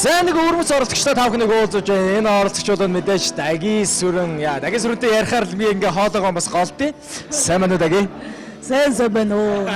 За нэг өрмөц оролцогчтой тав хүнийг уулзаж байна. Энэ оролцогчдод мэдээж Даги сүрэн Даги сүрэнтэй ярихаар л би ингээ хоолойгоо бас голдъё. Сайн байна уу Даги? Сайн байна уу.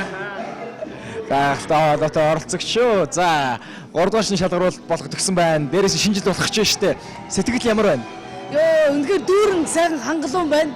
Гахтаа оролцогч шүү. За 3 дугаар шин шалгаруулалт болох төгсөн байна. Дээрээс шинэ жил болох гэж штэ. Сэтгэл ямар байна? Йоо, үнэхээр дүүрэн сайхан хангалуун байна.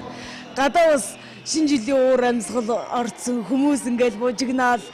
Гадаа бас шинэ жилийн уур амьсгал орцсон хүмүүс ингээл бужигнаал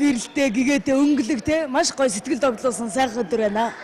гэрэлтэй гэгээтэй өнгөлөг маш гоё сэтгэл тогтлоосон сайхан өдөр байна.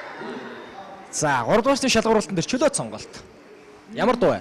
За 3 дугаар шин шалгаруулалтын дээр чөлөөт сонголт. Ямар дуу вэ?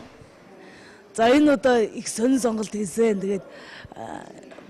За энэ удаа их сонин сонголт хийсэн. Тэгээд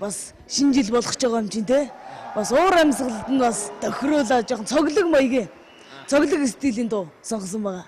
бас шинэ жил болох ч байгаа юм чинь те. Бас уур амьсгалд нь бас тохируулаад жоохон цоглог маягийн цоглог стилийн дуу сонгосон байгаа.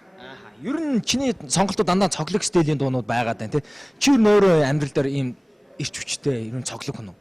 Ер нь чиний сонголтууд дандаа цоглог стилийн дуунууд байгаад байна тий. Чи юу нөөрэ амьдрал дээр ийм ирч хүчтэй ер нь цоглог хүн үү?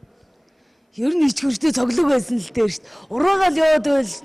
Ер нь ирч хүчтэй цоглог байсан л дээр шүү дээ. Ураагаал яваад байвал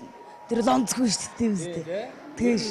тэр лонцгүй шүү дээ юм зү. Тэгэж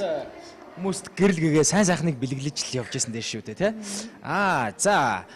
хүмүүст гэрэл гэгээ сайн сайхныг бэлэглэж л явж байсан дээр шүү дээ тий. За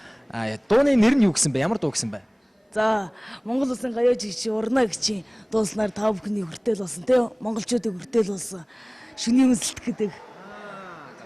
дууны нэр нь юу гэсэн бэ? Ямар дуу гэсэн бэ? За Монгол улсын гаяа жигчи урнаа гिचийн дууснаар та бүхний хүртэл болсон тий. Монголчуудын хүртэл болсон. Шүний үнсэлт гэдэг.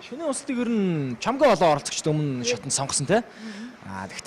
Шүний үнсэлтийг ер нь чамгаа олон оролцогчд өмнө шатнд сонгосон тий.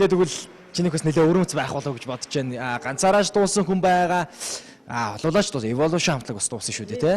Тэгвэл чинийх бас нэлээ өрөөмц байх болов гэж бодож байна. Ганцаараа дуусан хүн байгаа. Олуулаач дуусан Evolution хамтлаг бас дуусан шүү дээ тий.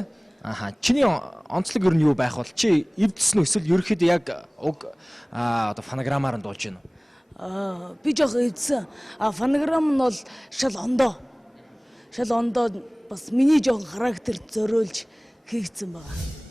Чиний онцлог ер нь юу байх бол чи эвдсэн үү эсвэл ерөөхдөө яг уг одоо фонограмаар нь дуулж байна уу? Би жоох эвдсэн. Фонограм нь бол шал ондоо. Шал ондоо бас миний жоох характер зориулж хийгдсэн байгаа.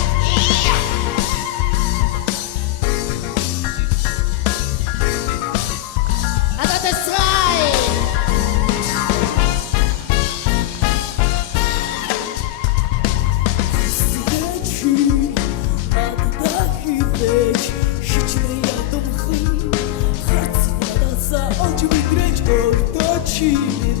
шилэн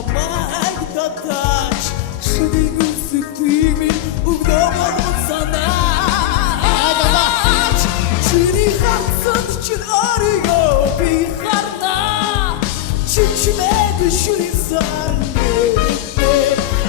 амайг татаач шүний үсэтвими өгдөгөн санаач чиний хатсанд чин орё би харна чичмэд шүний сарны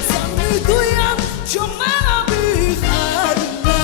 сарны дуян чамаа би харна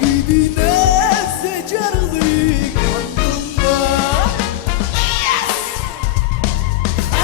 бибинэсэ жаргыг хандна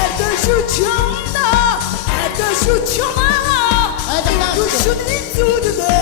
это шучамаа шүний зүудэ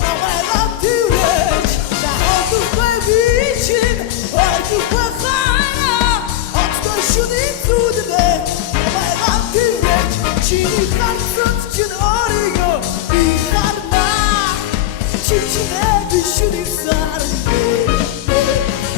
намайг төвөж хату бэвичин хату бахана отто шүний зүудэ намайг төвөж чиний хатсанд чин орё би харна чичмэд шүний сарны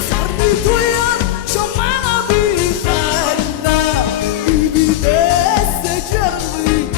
сарны дуян чамаа би харна бибинэсэ жаргыг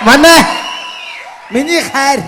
Манай миний хайр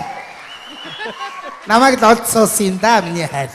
намайг л олдсоосон да миний хайр.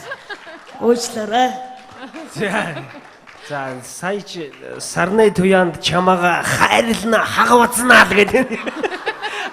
Уучлаарай. За сая чи сарны туяанд чамаага хайрлна хагавцнаа л гэдэг.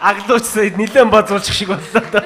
Аглууцсаа нэлээд базуулчих шиг боллоо доо.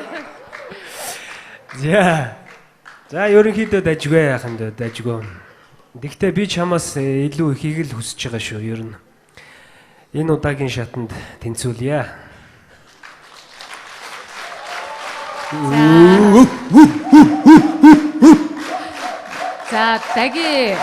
За ерөнхийдөө дажгүй яахан дөө дажгүй. Гэхдээ би чамаас илүү ихийг л хүсэж байгаа шүү ер нь. Энэ удаагийн шатанд тэнцүүлье. За даги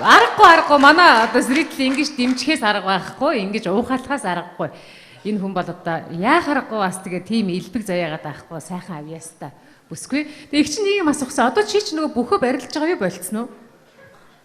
аргагүй манай одоо зрители ингэж дэмжихээс арга байхгүй, ингэж уухалахаас аргагүй. Энэ хүн бол одоо яах аргагүй бас тэгээ тийм элбэг заяагаад байхгүй сайхан авьяас та бүсгүй. Тэгээ их чинь нэг юм асуухсан. Одоо чи ч нөгөө бөхөө барилж байгаа юу болцсон уу?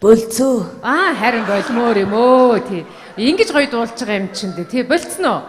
Болцоо. Харин болмоор юм өө тий. Ингэж гоё дуулж байгаа юм чинь тий болцсон уу?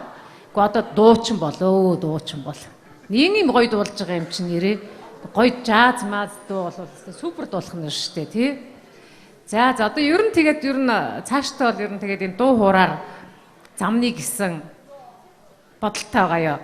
Гэхдээ одоо дуучин болоо дуучин бол. Нэг юм гоё дуулж байгаа юм чинь нэрээ гоё жаз маз дуу бол супер дуулах нь шүү дээ тий. За одоо ер нь цаашдаа бол ер нь тэгээд энэ дуу хуураар замны гисэн бодолтой байгаа юу?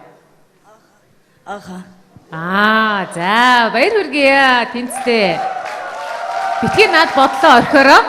За баяр хүргэе тэнцтэй. Битгий над бодлоо орхиороо.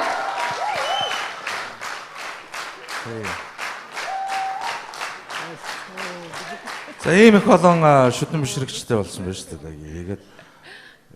За ийм их олон шүтэн бишрэгчтэй болсон байна шүү дээ. Тэгээд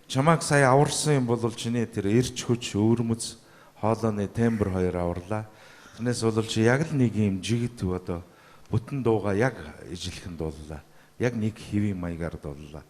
чамайг сая аварсан юм бол чиний тэр эрч хүч өөрмөц хоолойны тембр хоёр аварлаа. Тэрнээс бол чи яг л нэг юм жигт одоо бүтэн дууга яг ижилхэн дууллаа. Яг нэг хэвийн маягаар дууллаа.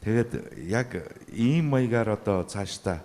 Тэгээд яг ийм маягаар одоо цаашдаа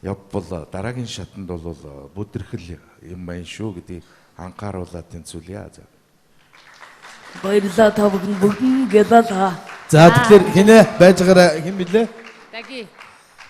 явбал дараагийн шатанд бол бүдэрхэл юм байна шүү гэдгийг анхааруулаад тэнцүүлье. За. Баярлалаа та бүгэн гэлээ. За тэгэхээр хинэ байж байгаараа хэн блэ?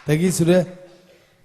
Даги сүрэ.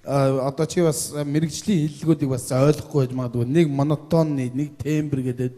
Одоо чи бас мэрэгжлийн хэллэгүүдийг бас ойлгохгүй байж магадгүй. Нэг монотон, нэг тембр гэдэг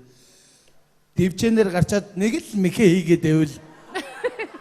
дэвчэнээр гарчаад нэг л мэхэ хийгээд байвал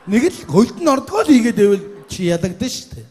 нэг л хөлтөнд ордгоо л хийгээд байвал чи ялагдсан шүү дээ.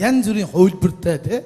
Ян зүрийн хувилбартай тий.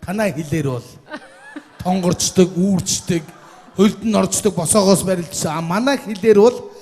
Танаа хэлээр бол тонгорчдөг, үүрчдэг, хөлтөнд орчдөг босоогоос барилдсан. Манай хэлээр бол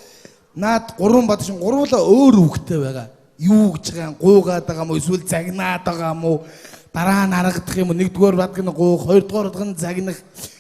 наад гурван бадшин гурвуулаа өөр үгтэй байгаа. Юу гэж байгаа гуугаад байгаа юм уу эсвэл загнаад байгаа юм уу? Дараа нь харагдах юм уу? Нэгдүгээр бадг нь гуух, хоёрдугаар бадг нь загнах,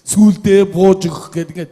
сүүлдээ бууж өгөх гэдэг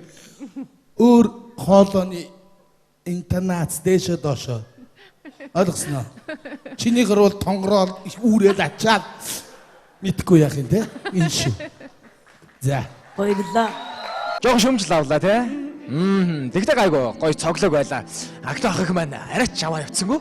өөр хоолойны интонац дэшээ доошоо. Ойлгосноо. Чинийхэр бол тонгороод үүрээд ачаад мэдхгүй яах юм те? Энэ шүү. За. Баярлалаа. Жог шөмжл авлаа те. Тэгтээ гайгүй гоё цоглог байлаа. Аглаа ах их маань арайч аваа явцсангүй.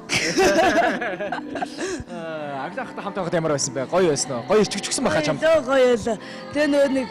Аглаа ахтай хамт байхад ямар байсан бэ? Гоё байсан уу? Гоё ирчгчсэн байхаа чам. Гоё байлаа. Тэгээ нөгөө нэг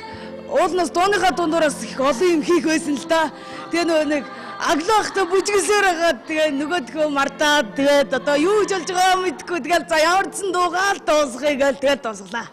уулнаас дууныхаа дундуураас их олон юм хийх байсан л да. Тэгээ нөгөө нэг аглаа ахтай бүжгэлсээр хагаад тэгээ нөгөөдгөө мартаад тэгээд одоо юу хийж болж байгаа мэдгүй тэгэл за ямар ч сан дуугаал дуусгая гээл тэгээд дуусглаа.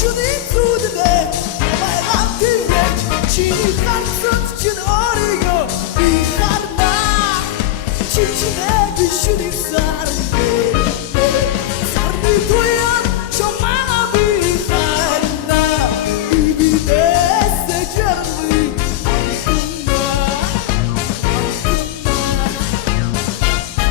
Should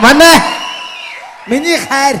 Манай миний хайр.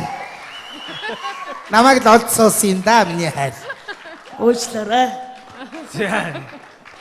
Намайг л олд суусан да миний хайр. Уучлаарай.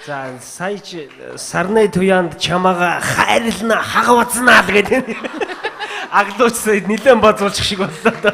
За сая чи сарны туяанд чамаага хайрлна хагавцнаа л гэдэг. Аглууч нилэн базуулчих шиг боллоо доо.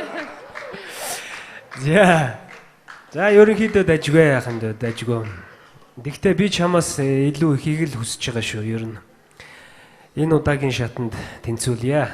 За ерөнхийдөө дажгүй яхан дөө дажгүй. Гэхдээ би чамаас илүү ихийг л хүсэж байгаа шүү ер нь. Энэ удаагийн шатанд тэнцүүлье.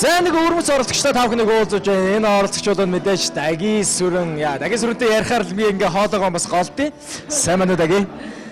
За нэг өрмөц оролцогчтой та бүхнийг уулзаж байна. Энэ оролцогч бол мэдээж Даги Сүрэн. Даги Сүрэнтэй ярихаар л би ингээ хоолойгоо бас голдъё. Сайн байна уу Даги?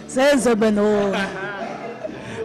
Сайн байна уу?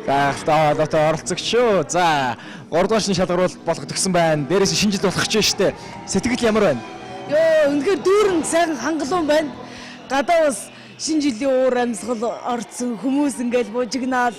Гахтаа оролцогч шүү. За 3 дугаар шин шалгаруулалт болгох гэсэн байна. Дээрээс нь шинэ жил болох ч штэ. Сэтгэл ямар байна? Йоо, үнэхээр дүүрэн сайхан хангалуун байна. Гадаа бас шинэ жилийн уур амьсгал орцсон хүмүүс ингээл бужигнаал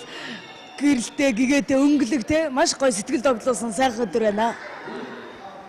гэрэлтэй гэгээтэй өнгөлөгтэй маш гоё сэтгэл тогтлоосон сайхан өдөр байна.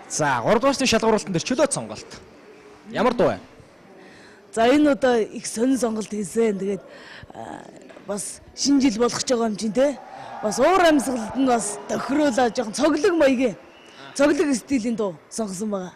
За 3 дугаар шин шалгаруулалтын дээр чөлөөт сонголт. Ямар дуу вэ? За энэ удаа их сонин сонголт хийсэн. Тэгээд бас шинэ жил болох ч байгаа юм чинь те. Бас уур амьсгалд нь бас тохируулаад жоохон цоглог маягийн. Цоглог стилийн дуу сонгосон байгаа.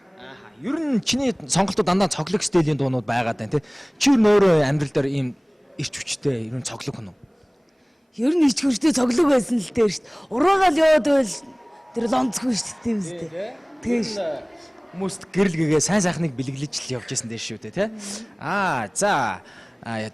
Ер нь чиний сонголтууд дандаа цоглог стилийн дуунууд байгаад байна тий. Чи юу нөөрэ амьдрал дээр ийм ирч хүчтэй ер нь цоглог хүн үү? Ер нь ич хөрчтэй цоглог байсан л дээр шүү дээ. Ураагаал яваад байвал тэр лонцгүй шүү дээ юм зү. Тэгээ шүү. Хүмүүст гэрэл гэгээ сайн сайхныг бэлгэлж л явж байсан дээр шүү дээ тий. За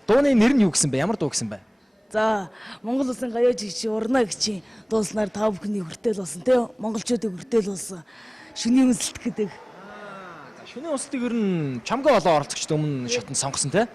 дууны нэр нь юу гэсэн бэ? Ямар дуу гэсэн бэ? За Монгол улсын гаяа жигчи урнаа гिचийн дууснаар та бүхний хүртэл болсон тий. Монголчуудыг хүртэл болсон. Шүний үнсэлт гэдэг. Шүний үнсэлтийг ер нь чамгаа болоо оролцогчд өмнө шатанд сонгосон тий.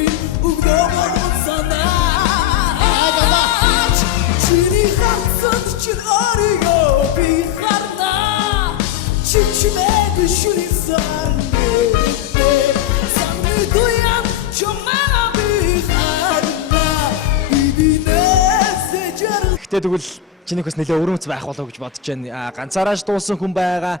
Гэхдээ тэгвэл чинийх бас нэлээ өрөөмц байх болов гэж бодож байна. Ганцаараа дуусан хүн байгаа.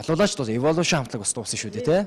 Олуулаач дуусан. Evolution хамтлаг бас дуусан шүү дээ тий.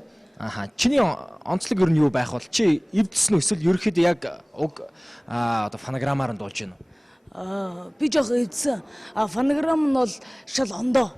Чиний онцлог ер нь юу байх бол чи эвдсэн үү эсвэл ерөөхдөө яг уг одоо фонограмаар нь дуулж байна уу? Би жоох эвдсэн. Фонограм нь бол шал ондоо.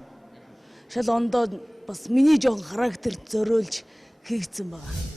шал ондоо бас миний жоохон характер зориулж хийгдсэн байгаа.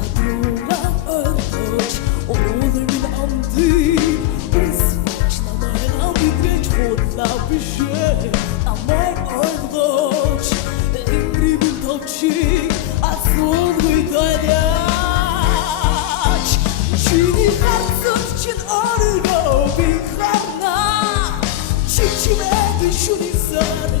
Чичимэд шунисар